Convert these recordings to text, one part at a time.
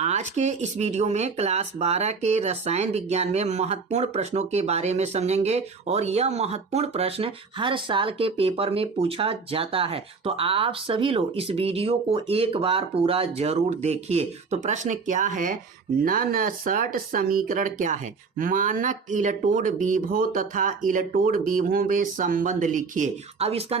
आज के इस वीडियो में क्लास 12 के रसायन विज्ञान में महत्वपूर्ण प्रश्नों के बारे में समझेंगे और यह महत्वपूर्ण प्रश्न हर साल के पेपर में पूछा जाता है। तो आप सभी लोग इस वीडियो को एक बार पूरा जरूर देखिए। तो प्रश्न क्या है, ननसठ समीकरण क्या है? मानक इलेक्ट्रोड विभव तथा इलेक्ट्रोड विभव में संबंध लिखिए। अब इसका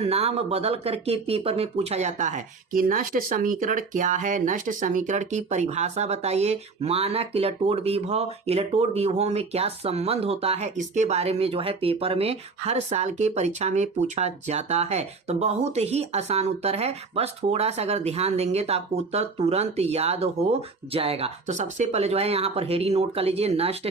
नाम बदल करके पेपर में पूछा जाता है कि नष्ट समीकरण क्या है, नष्ट समीकरण की परिभाषा बताइए, मानक इलेक्ट्रोड विभव में क्या संबंध होता है, इसके बारे में जो है पेपर में हर साल के परीक्षा में पूछा जाता है। तो बहुत ही आसान उत्तर है, बस थोड़ा सा अगर ध्यान देंगे तो आपको उत्तर तुरंत याद हो जाएगा। तो सबसे पहले जो है यहाँ पर हेडिंग नोट कर लीजिए, नष्ट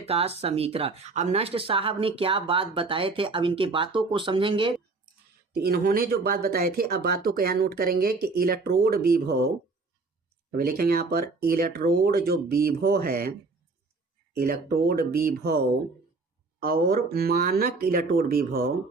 का समीकरण। अब नष्ट साहब ने क्या बात बताए थे, अब इनके बातों को समझेंगे। तो इन्होंने जो बात बताए थे, अब बातों को यहाँ नोट करेंगे कि इलेक्ट्रोड विभव, अभी लिखेंगे यहाँ पर इलेक्ट्रोड जो विभव है, इलेक्ट्रोड विभव और मानक इलेक्ट्रोड विभव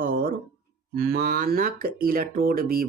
और मानक इलेक्ट्रोड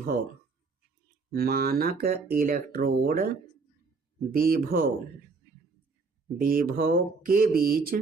विभव के बीच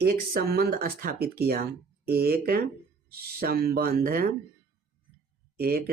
एक संबंध स्थापित किया। एक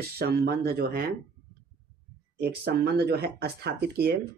संबंध जो है स्थापित किए,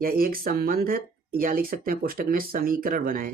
या एक संबंध, या लिख सकते हैं कोष्टक में समीकरण बनाए,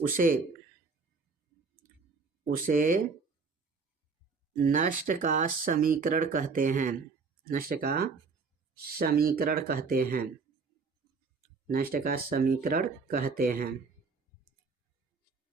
उसे नष्ट का समीकरण कहते हैं।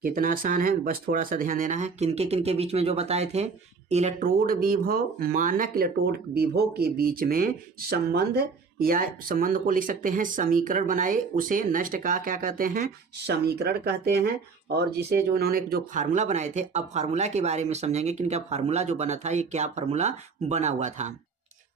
कितना आसान है, बस थोड़ा सा ध्यान देना है। किनके बीच में जो बताए थे, इलेक्ट्रोड विभव मानक इलेक्ट्रोड विभव के बीच में संबंध, या संबंध को लिख सकते हैं समीकरण बनाए, उसे नष्ट का क्या कहते हैं, समीकरण कहते हैं। और जिसे जो इन्होंने जो फार्मूला बनाए थे, अब फार्मूला के बारे में समझेंगे कि इनका फार्मूला जो बना था, ये क्या फार्मूला बना हुआ था।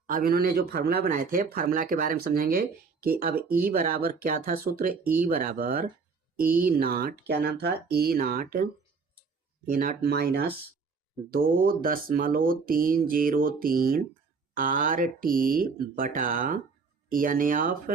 अब इन्होंने जो फार्मूला बनाए थे, फार्मूला के बारे में समझेंगे कि अब E बराबर क्या था सूत्र, E बराबर E नॉट, क्या नाम था, E नॉट माइनस 2.303 RT बटा NF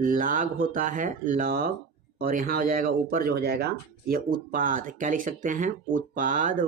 लॉग होता है, लॉग, और यहाँ हो जाएगा ऊपर जो हो जाएगा ये उत्पाद, क्या लिख सकते हैं, उत्पाद,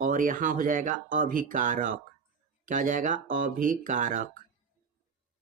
और यहाँ हो जाएगा अभिकारक, क्या हो जाएगा, अभिकारक,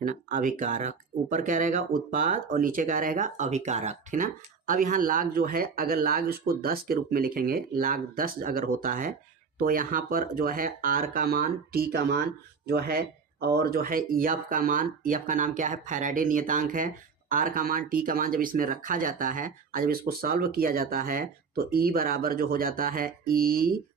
है ना, अभिकारक। ऊपर क्या रहेगा, उत्पाद, और नीचे क्या रहेगा, अभिकारक, ठीक ना। अब यहाँ लाग जो है, अगर लाग इसको 10 के रूप में लिखेंगे, लाग 10 अगर होता है तो यहाँ पर जो है R का मान, T का मान जो है, और जो है F का मान, F का नाम क्या है, फैराडे नियतांक है। R का मान, T का मान जब इसमें रखा जाता है और जब इसको सॉल्व किया जाता है तो E बराबर जो हो जाता है E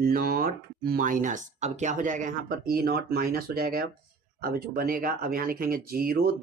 नॉट माइनस, अब क्या हो जाएगा यहाँ पर, E नॉट माइनस हो जाएगा। अब जो बनेगा, अब यहाँ लिखेंगे 0,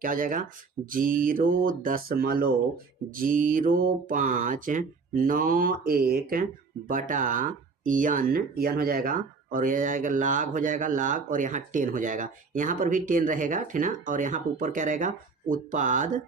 क्या हो जाएगा, 0.0591 बटा यन हो जाएगा, और यह जाएगा लाग हो जाएगा, लाग, और यहाँ 10 हो जाएगा, यहाँ पर भी 10 रहेगा, ठीक ना। और यहाँ पर ऊपर क्या रहेगा, उत्पाद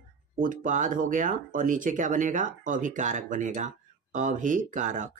हो गया, और नीचे क्या बनेगा, अभिकारक बनेगा, अभिकारक।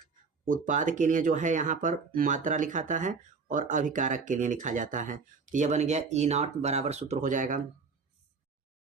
उत्पाद के लिए जो है यहाँ पर मात्रा लिखाता है और अभिकारक के लिए लिखा जाता है। तो यह बन गया E नॉट बराबर सूत्र हो जाएगा,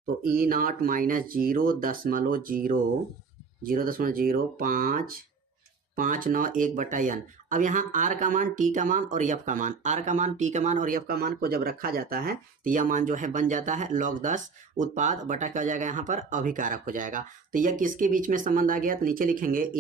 तो E नॉट माइनस 0.0591 बटा n। अब यहाँ R का मान, T का मान और F का मान, R का मान, T का मान और F का मान को जब रखा जाता है तो यह मान जो है बन जाता है log 10 उत्पाद बटा क्या हो जाएगा, यहाँ पर अभिकारक हो जाएगा। तो यह किसके बीच में संबंध आ गया, तो नीचे लिखेंगे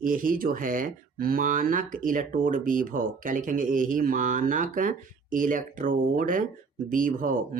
यही जो है मानक इलेक्ट्रोड विभव, क्या लिखेंगे, यही मानक इलेक्ट्रोड विभव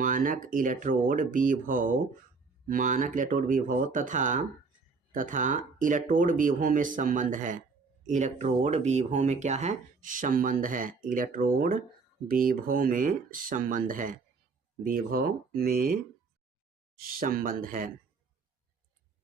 तथा इलेक्ट्रोड विभव में संबंध है। इलेक्ट्रोड विभव में क्या है, संबंध है, इलेक्ट्रोड विभव में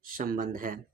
संबंध है।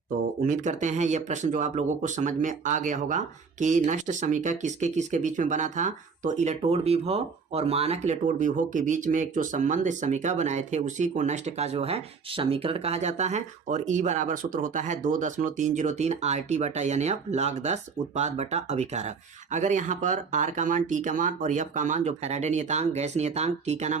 तो उम्मीद करते हैं यह प्रश्न जो आप लोगों को समझ में आ गया होगा कि नष्ट समीकरण किसके बीच में बना था। तो इलेक्ट्रोड विभव और मानक इलेक्ट्रोड विभव के बीच में एक जो संबंध समीकरण बनाए थे उसी को नष्ट का जो है समीकरण कहा जाता है। और ई बराबर सूत्र होता है 2.303 RT बटा NF log 10 उत्पाद बटा अभिकारक। अगर यहाँ पर R का मान, T का मान और F का मान जो फैराडे नियतांक, गैस नियतांक, T का नाम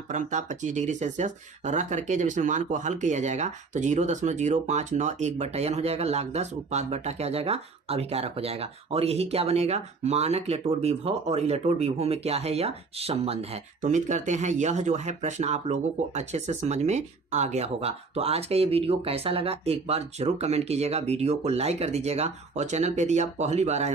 परम ताप 25 डिग्री सेल्सियस रख करके जब इसमें मान को हल किया जाएगा तो 0.0591 बटा n हो जाएगा log 10 उत्पाद बटा क्या हो जाएगा अभिकारक हो जाएगा। और यही क्या बनेगा मानक इलेक्ट्रोड विभव और इलेक्ट्रोड विभव में क्या है यह संबंध है। तो उम्मीद करते हैं यह जो है प्रश्न आप लोगों को अच्छे से समझ में आ गया होगा। तो आज का ये वीडियो कैसा लगा एक बार जरूर कमेंट कीजिएगा, वीडियो को लाइक कर दीजिएगा और चैनल पे यदि आप पहली बार आए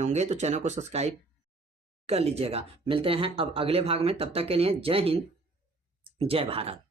होंगे तो चैनल को सब्सक्राइब कर लीजिएगा। मिलते हैं अब अगले भाग में, तब तक के लिए जय हिंद, जय भारत।